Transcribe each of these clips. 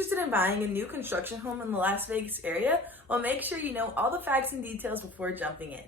interested in buying a new construction home in the Las Vegas area? Well, make sure you know all the facts and details before jumping in.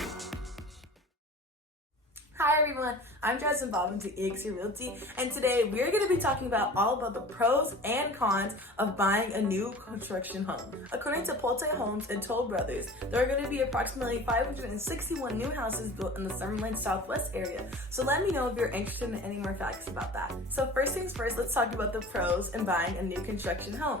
Hi everyone, I'm Jasmine Bobbins with Realty, and today we're going to be talking about all about the pros and cons of buying a new construction home. According to Pulte Homes and Toll Brothers, there are going to be approximately 561 new houses built in the Summerlin Southwest area, so let me know if you're interested in any more facts about that. So first things first, let's talk about the pros in buying a new construction home.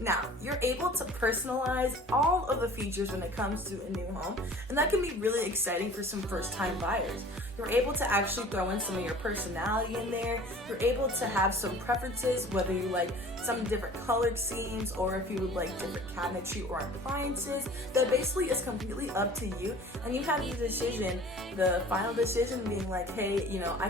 Now, you're able to personalize all of the features when it comes to a new home, and that can be really exciting for some first-time buyers. You're able to actually throw in some of your personality in there. You're able to have some preferences, whether you like some different colored schemes or if you would like different cabinetry or appliances. That basically is completely up to you, and you have the decision, the final decision being like, hey, I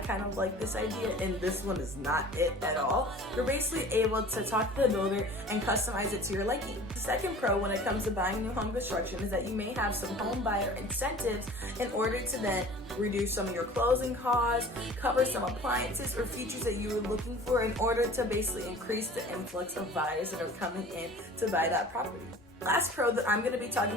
kind of like this idea and this one is not it at all. You're basically able to talk to the builder and customize it to your liking. The second pro when it comes to buying new home construction is that you may have some home buyer incentives in order to then reduce some of your closing costs, cover some appliances or features that you were looking for in order to basically increase the influx of buyers that are coming in to buy that property. Last pro that I'm going to be talking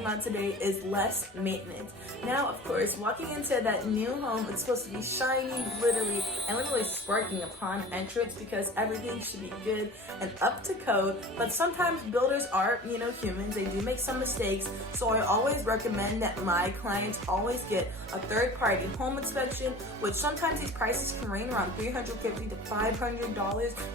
about today is less maintenance. Now, of course, walking into that new home, it's supposed to be shiny, glittery, and literally sparkling upon entrance because everything should be good and up to code. But sometimes builders are, humans. They do make some mistakes. So I always recommend that my clients always get a third-party home inspection, which sometimes these prices can range around $350 to $500,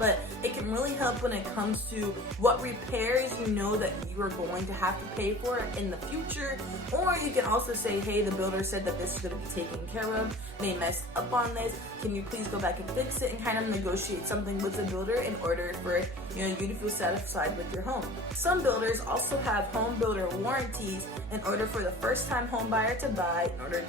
but it can really help when it comes to what repairs you know that you are going to have to pay for it in the future. Or you can also say, hey, the builder said that this is going to be taken care of, they messed up on this, can you please go back and fix it, and kind of negotiate something with the builder in order for you to feel satisfied with your home. Some builders also have home builder warranties in order for the first time home buyer to buy, in order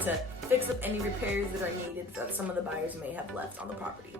to fix up any repairs that are needed that some of the buyers may have left on the property.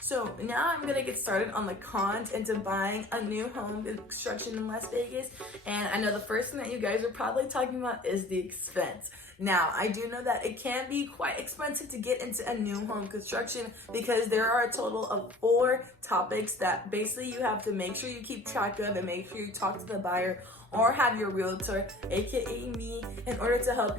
So now I'm gonna get started on the cons into buying a new home construction in Las Vegas. And I know the first thing that you guys are probably talking about is the expense. Now, I do know that it can be quite expensive to get into a new home construction because there are a total of 4 topics that basically you have to make sure you keep track of and make sure you talk to the buyer or have your realtor, aka me, in order to help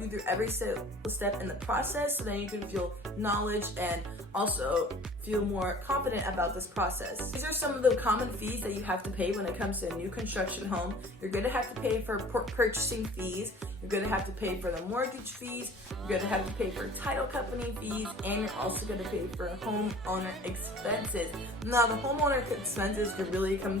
you through every step in the process so that you can feel knowledge and also feel more confident about this process. These are some of the common fees that you have to pay when it comes to a new construction home. You're going to have to pay for purchasing fees, you're going to have to pay for the mortgage fees, you're going to have to pay for title company fees, and you're also going to pay for homeowner expenses. Now, the homeowner expenses could really come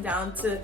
down to,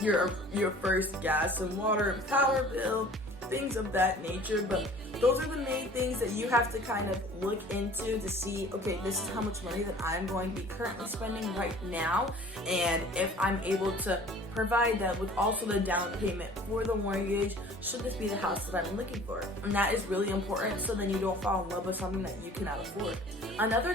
your first gas and water and power bill, things of that nature, but those are the main things that you have to kind of look into to see, okay, this is how much money that I'm going to be currently spending right now, and if I'm able to provide that with also the down payment for the mortgage, should this be the house that I'm looking for? And that is really important so then you don't fall in love with something that you cannot afford. Another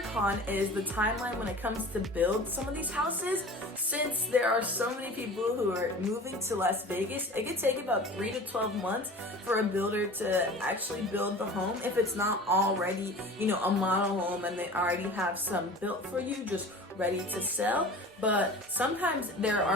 con is the timeline when it comes to build some of these houses. Since there are so many people who are moving to Las Vegas, it could take about 3 to 12 months for a builder to actually build the home if it's not already, a model home and they already have some built for you, just ready to sell. But sometimes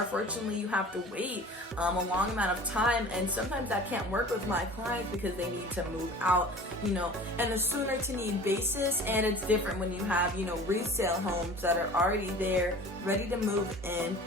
fortunately you have to wait a long amount of time, and sometimes that can't work with my clients because they need to move out, and a sooner to need basis. And it's different when you have, resale homes that are already there, ready to move in.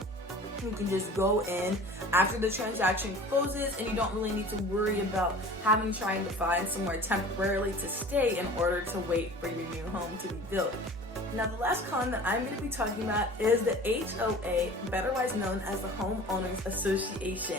You can just go in after the transaction closes, and you don't really need to worry about trying to find somewhere temporarily to stay in order to wait for your new home to be built. Now, the last con that I'm going to be talking about is the HOA, betterwise known as the Homeowners Association.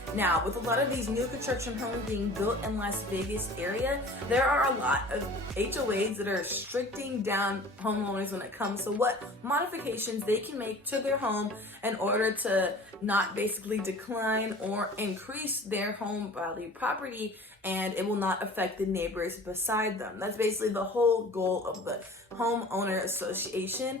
Now, with a lot of these new construction homes being built in Las Vegas area, there are a lot of HOAs that are restricting down homeowners when it comes to what modifications they can make to their home in order to not basically decline or increase their home value property, and it will not affect the neighbors beside them. That's basically the whole goal of the Homeowner Association,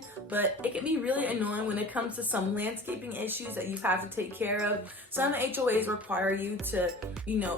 but it can be really annoying when it comes to some landscaping issues that you have to take care of. Some HOAs require you to,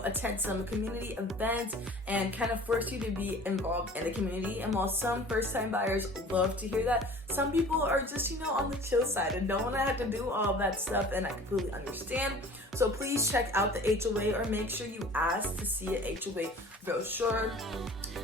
attend some community events and kind of force you to be involved in the community. And while some first-time buyers love to hear that, some people are just, on the chill side and don't want to have to do all of that stuff, and I completely understand. So please check out the HOA, or make sure you ask to see an HOA brochure.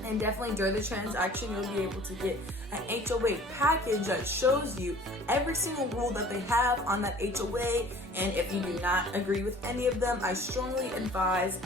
And definitely during the transaction, you'll be able to get an HOA package that shows you every single rule that they have on that HOA. And if you do not agree with any of them, I strongly advise,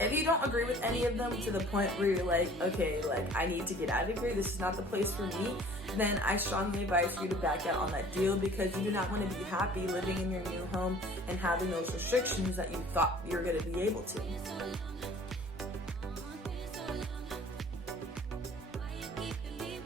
if you don't agree with any of them to the point where you're like, okay, like I need to get out of here, this is not the place for me, then I strongly advise you to back out on that deal, because you do not want to be happy living in your new home and having those restrictions that you thought you were going to be able to.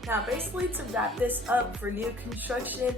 Now, basically, to wrap this up for new construction,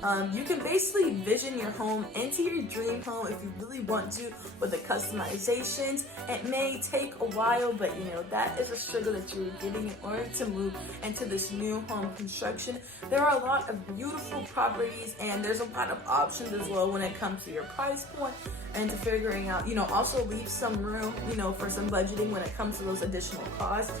you can basically vision your home into your dream home if you really want to with the customizations. It may take a while, but that is a struggle that you're getting in order to move into this new home construction. There are a lot of beautiful properties, and there's a lot of options as well when it comes to your price point and to figuring out, also leave some room, for some budgeting when it comes to those additional costs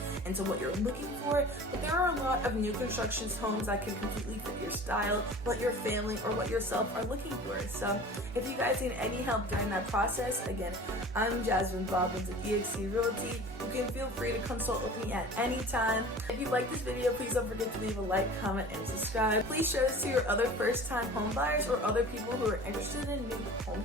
and to what you're looking for. But there are a lot of new construction homes that can completely fit your style, what your family or what yourself are looking for. So if you guys need any help during that process, again, I'm Jasmine Bobbins with EXC Realty. You can feel free to consult with me at any time. If you like this video, please don't forget to leave a like, comment, and subscribe. Please share this to your other first-time home buyers or other people who are interested in new home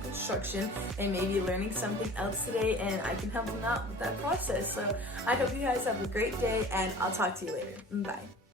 construction and maybe learning something else today, and I can help them out with that process. So I hope you guys have a great day, and I'll talk to you later. Bye.